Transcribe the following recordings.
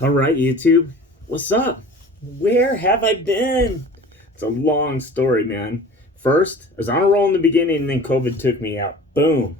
All right, YouTube. What's up? Where have I been? It's a long story, man. First, I was on a roll in the beginning, and then COVID took me out. Boom.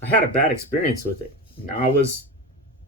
I had a bad experience with it. I was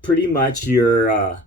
pretty much your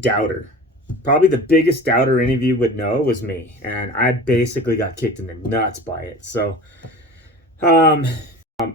doubter. Probably the biggest doubter any of you would know was me. And I basically got kicked in the nuts by it. So,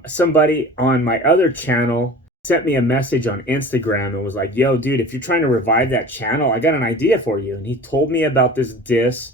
somebody on my other channel sent me a message on Instagram and was like, yo, dude, if you're trying to revive that channel, I got an idea for you. And he told me about this diss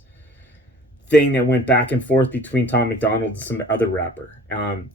thing that went back and forth between Tom Macdonald and some other rapper.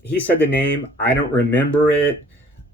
He said the name. I don't remember it.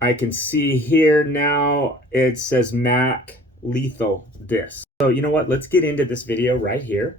I can see here now it says Mac Lethal diss. So you know what? Let's get into this video right here.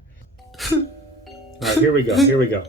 All right, here we go. Here we go.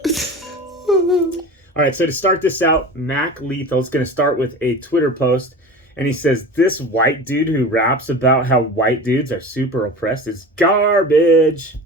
All right, so to start this out, Mac Lethal is going to start with a Twitter post, and he says, this white dude who raps about how white dudes are super oppressed is garbage.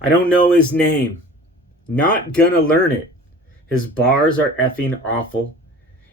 I don't know his name. Not gonna learn it. His bars are effing awful,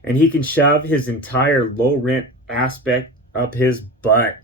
and he can shove his entire low rent aspect up his butt.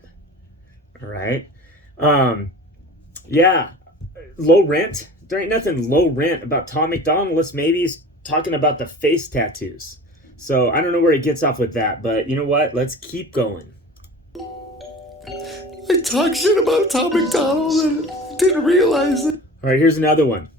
All right? Yeah, low rent. There ain't nothing low rent about Tom Macdonald unless maybe he's talking about the face tattoos. So I don't know where he gets off with that, but you know what? Let's keep going. I talk shit about Tom Macdonald and didn't realize it. All right, here's another one.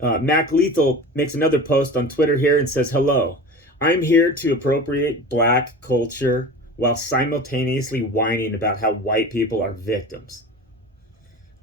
Mac Lethal makes another post on Twitter here and says, hello, I'm here to appropriate black culture while simultaneously whining about how white people are victims.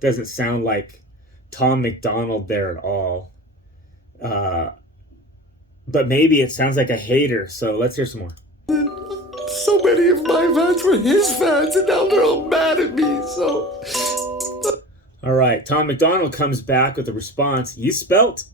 Doesn't sound like Tom Macdonald there at all. But maybe it sounds like a hater, so let's hear some more. So many of my fans were his fans, and now they're all mad at me, so... All right, Tom Macdonald comes back with a response. You spelt,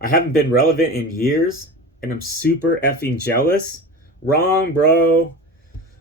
I haven't been relevant in years, and I'm super effing jealous. Wrong, bro.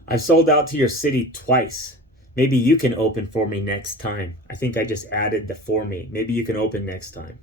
I've sold out to your city twice. Maybe you can open for me next time. I think I just added the for me. Maybe you can open next time.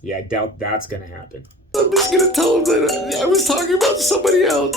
Yeah, I doubt that's going to happen. I'm just going to tell him that I was talking about somebody else.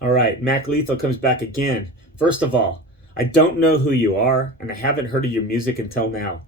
All right, Mac Lethal comes back again. First of all, I don't know who you are, and I haven't heard of your music until now.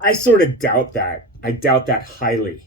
I sort of doubt that. I doubt that highly.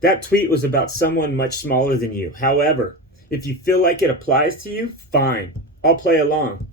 That tweet was about someone much smaller than you. However, if you feel like it applies to you, fine. I'll play along.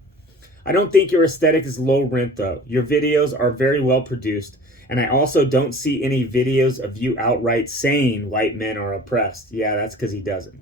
I don't think your aesthetic is low rent, though. Your videos are very well produced, and I also don't see any videos of you outright saying white men are oppressed. Yeah, that's because he doesn't.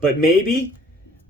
But maybe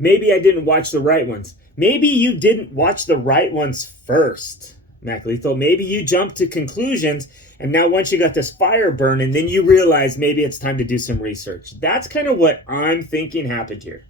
I didn't watch the right ones. Maybe you didn't watch the right ones first, Mac Lethal. Maybe you jumped to conclusions, and now once you got this fire burning, then you realize maybe it's time to do some research. That's kind of what I'm thinking happened here.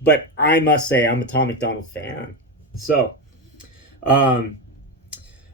But I must say, I'm a Tom Macdonald fan. So,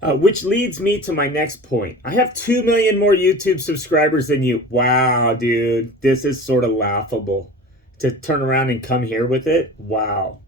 which leads me to my next point. I have 2 million more YouTube subscribers than you. Wow, dude. This is sort of laughable. To turn around and come here with it? Wow.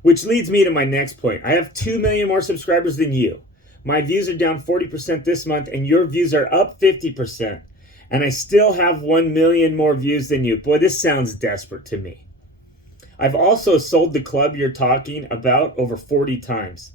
Which leads me to my next point. I have 2 million more subscribers than you. My views are down 40% this month, and your views are up 50%. And I still have 1 million more views than you. Boy, this sounds desperate to me. I've also sold the club you're talking about over 40 times.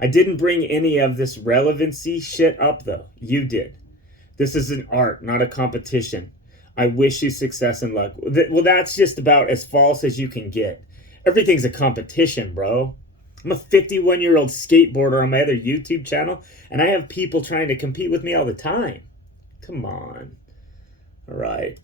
I didn't bring any of this relevancy shit up, though. You did. This is an art, not a competition. I wish you success and luck. Well, that's just about as false as you can get. Everything's a competition, bro. I'm a 51-year-old skateboarder on my other YouTube channel, and I have people trying to compete with me all the time. Come on. All right.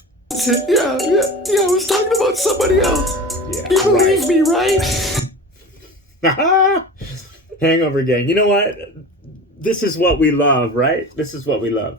Yeah, I was talking about somebody else. Yeah, you believe me, right? Hangover gang. You know what? This is what we love, right? This is what we love.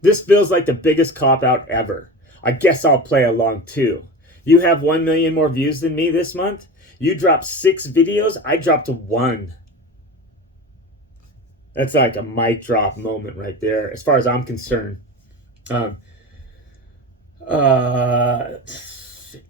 This feels like the biggest cop-out ever. I guess I'll play along too. You have 1 million more views than me this month. You dropped 6 videos. I dropped 1. That's like a mic drop moment right there, as far as I'm concerned.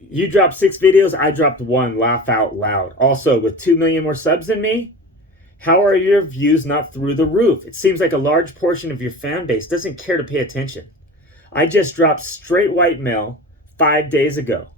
You dropped 6 videos. I dropped 1. Laugh out loud. Also, with 2 million more subs than me, how are your views not through the roof? It seems like a large portion of your fan base doesn't care to pay attention. I just dropped Straight White Male 5 days ago.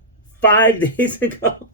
5 days ago.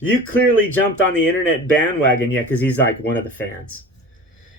You clearly jumped on the internet bandwagon, yeah, because he's like one of the fans.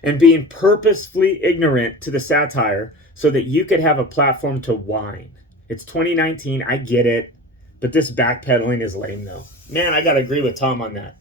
And being purposefully ignorant to the satire so that you could have a platform to whine. It's 2019, I get it, but this backpedaling is lame though. Man, I gotta agree with Tom on that.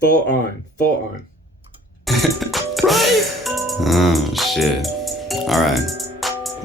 Full on, full on. Right? Oh, shit. Alright.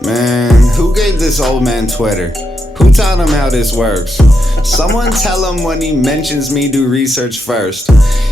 Man, who gave this old man Twitter? Who taught him how this works? Someone tell him when he mentions me, do research first.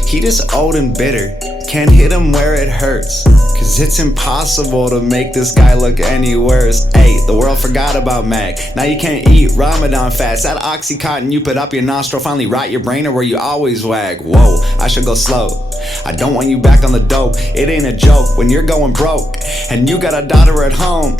He just old and bitter, can't hit him where it hurts. Cause it's impossible to make this guy look any worse. Hey, the world forgot about Mac. Now you can't eat Ramadan fast. That Oxycontin you put up your nostril finally rot your brain, or where you always wag. Whoa, I should go slow. I don't want you back on the dope. It ain't a joke when you're going broke and you got a daughter at home.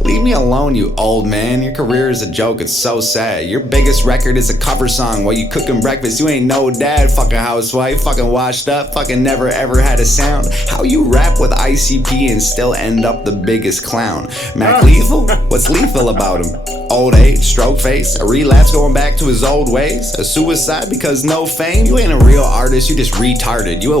Leave me alone, you old man. Your career is a joke, it's so sad. Your biggest record is a cover song while you cooking breakfast. You ain't no dad, fucking housewife, fucking washed up, fucking never ever had a sound. How you rap with ICP and still end up the biggest clown? Mac Lethal? What's lethal about him? Old age, stroke face, a relapse going back to his old ways, a suicide because no fame. You ain't a real artist, you just retarded. You a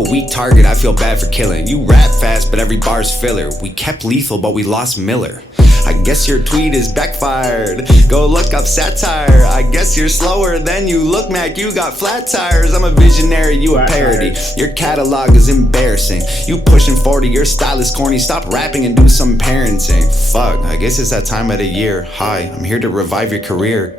weak target, I feel bad for killing. You rap fast but every bar's filler. We kept Lethal but we lost Miller. I guess your tweet is backfired. Go look up satire. I guess you're slower than you look, Mac. You got flat tires. I'm a visionary, you a parody. Your catalog is embarrassing. You pushing 40, your style is corny. Stop rapping and do some parenting. Fuck, I guess it's that time of the year. Hi, I'm here to revive your career.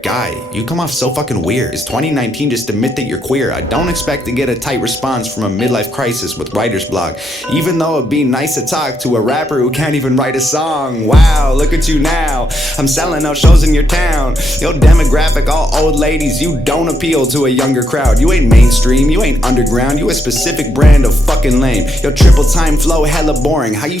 Guy, you come off so fucking weird. It's 2019, just admit that you're queer. I don't expect to get a tight response from a midlife crisis with writer's block. Even though it'd be nice to talk to a rapper who can't even write a song. Wow, look at you now. I'm selling out shows in your town. Your demographic, all old ladies. You don't appeal to a younger crowd. You ain't mainstream, you ain't underground. You a specific brand of fucking lame. Your triple time flow hella boring. How you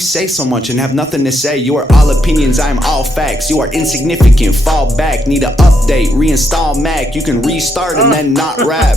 say so much and have nothing to say? You are all opinions, I'm all facts. You are insignificant, fall back. Need an update, reinstall Mac. You can restart and then not rap.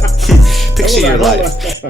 Picture your life.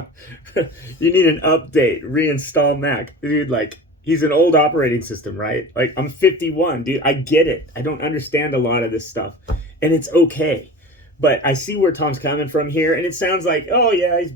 You need an update, reinstall Mac. Dude, like, he's an old operating system, right? Like, I'm 51, dude. I get it. I don't understand a lot of this stuff. And it's okay. But I see where Tom's coming from here. And it sounds like, oh, yeah, he's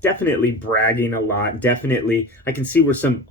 definitely bragging a lot. Definitely. I can see where some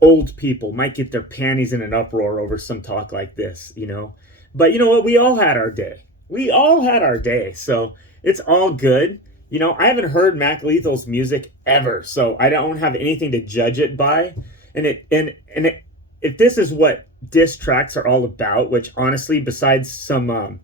old people might get their panties in an uproar over some talk like this, you know? But you know what? We all had our day. We all had our day. So it's all good. You know, I haven't heard Mac Lethal's music ever. So I don't have anything to judge it by. And if this is what diss tracks are all about, which honestly, besides some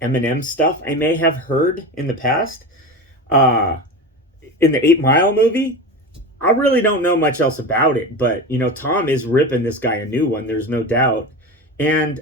Eminem stuff I may have heard in the past, in the 8 Mile movie, I really don't know much else about it. But, you know, Tom is ripping this guy a new one, there's no doubt. And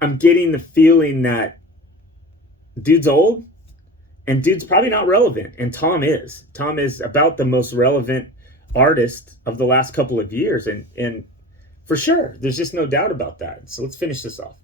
I'm getting the feeling that dude's old and dude's probably not relevant. And Tom is. Tom is about the most relevant artist of the last couple of years, and for sure there's just no doubt about that. So let's finish this off.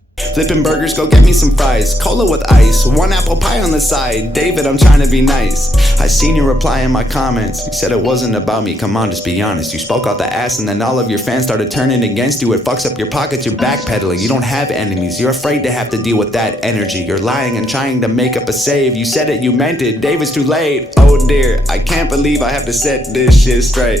Flipping burgers, go get me some fries. Cola with ice, 1 apple pie on the side. David, I'm trying to be nice. I seen your reply in my comments. You said it wasn't about me, come on, just be honest. You spoke out the ass and then all of your fans started turning against you. It fucks up your pockets, you're backpedaling. You don't have enemies, you're afraid to have to deal with that energy. You're lying and trying to make up a save. You said it, you meant it, David's too late. Oh dear, I can't believe I have to set this shit straight.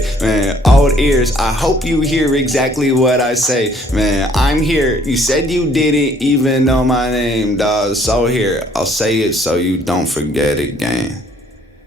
Man, old ears, I hope you hear exactly what I say. Man, I'm here, you said you didn't even know my name, dawg. So here, I'll say it so you don't forget again.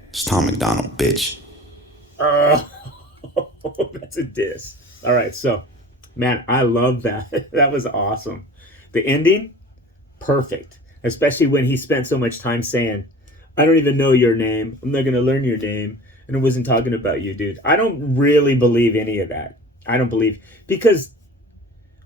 It's Tom Macdonald, bitch. Oh, that's a diss. All right, so, man, I love that. That was awesome. The ending, perfect. Especially when he spent so much time saying, I don't even know your name. I'm not going to learn your name. And it wasn't talking about you, dude. I don't really believe any of that. I don't believe. Because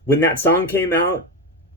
when that song came out,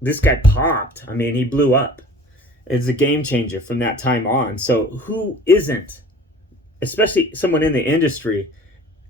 this guy popped. I mean, he blew up. It's a game changer from that time on. So who isn't, especially someone in the industry,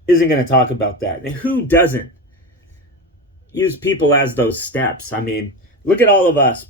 isn't going to talk about that? And who doesn't use people as those steps? I mean, look at all of us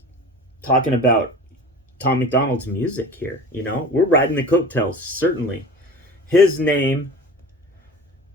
talking about Tom Macdonald's music here. You know, we're riding the coattails, certainly. His name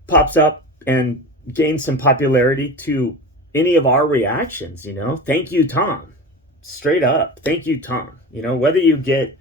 pops up and gains some popularity to any of our reactions, you know. Thank you, Tom. Straight up. Thank you, Tom. You know, whether you get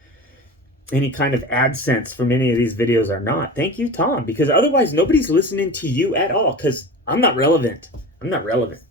any kind of AdSense from any of these videos or not. Thank you, Tom, because otherwise nobody's listening to you at all, because I'm not relevant. I'm not relevant.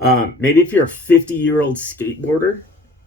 Maybe if you're a 50-year-old skateboarder,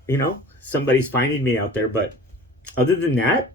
you know, somebody's finding me out there. But other than that,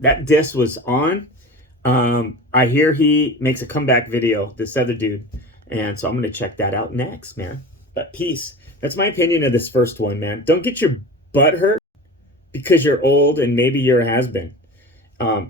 that diss was on. I hear he makes a comeback video, this other dude. And so I'm going to check that out next, man. But peace. That's my opinion of this first one, man. Don't get your butt hurt because you're old and maybe you're a has-been. I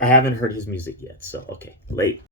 haven't heard his music yet, so okay, late.